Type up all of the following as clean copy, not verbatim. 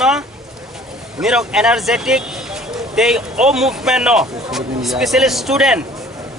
no, nirok energetic, they all movement no, especially student,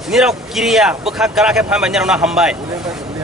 nirok kiriya, bukha karake phamai nirok na hambai.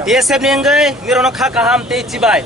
TSF nengai nirok na khakaham te chibai.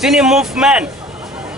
Tini movement,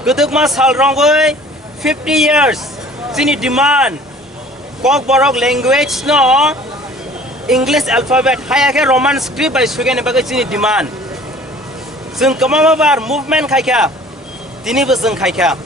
kutuk mas hal rongoi 50 years, tini demand, kok borok language no, English alphabet, hayake Roman script by sugen bagai tini demand. Sung kamama bar movement khaikya, tini busung khaikya.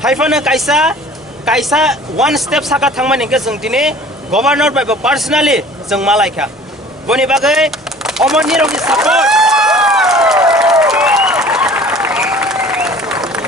Haifana kaisa one step saka thangman ingke sung tini governor by personally sung Malaikha. Boni bagai omon nirok support.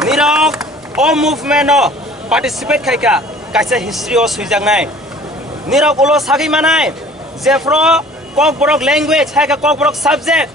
Nirok all movement no participate khaikya kaisa history o suijak nai. Nirok ulo sagi manai jefro kok borok language haika kok borok subject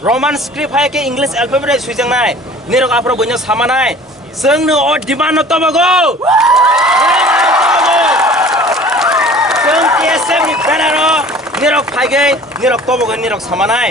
Roman script haike English alphabet suijak nai. Nirok apro bunyo samanai. Sung no o demand no tobago. Sung TSM ni banner nirok phaigai nirok tobago nirok samanai.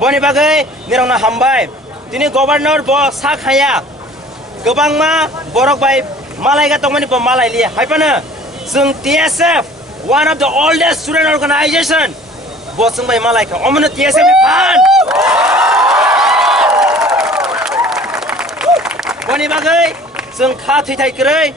Boni bagai nirok na hambai. Tini governor bo Sakhamya Gobang ma borok by Malaikha tongmani po Malai liya. Haipana sung TSF one of the oldest student organization. Bosung by Malaikha. Omno TSF ni pan. Boni bagai sung kha thai krai.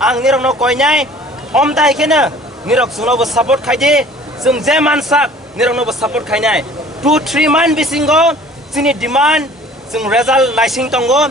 Ang nirok no koinai. Om dai kena nirok sungno bo support khaide. Sung jeman sak nirok no bo support khainai. 2-3 month bisingo sini demand sung result naising tongo.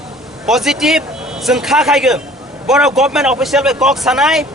Positive, sung khaiga. Boro government official by kok sanai,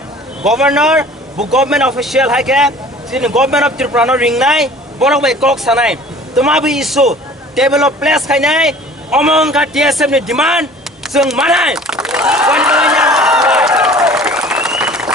governor, bu government official haike, sin government of Tripura ring nai, boro by kok sanai. Tumabi issue, table of place khainai, omong ka TSM ni demand, sung manai.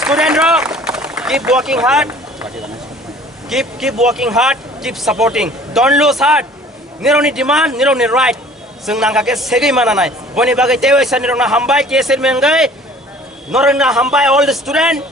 Student ro, keep working hard, keep working hard, keep supporting. Don't lose heart. Niro ni demand, niro ni right. Sung nangka ke segi mana nai. Boni bagai tewe san nirok na hambai TSF mengai. Norong na hambai all the student.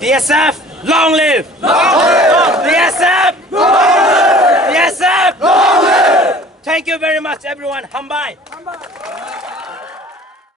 TSF long live. Long live. TSF long live. TSF long live. Thank you very much everyone. Hambai.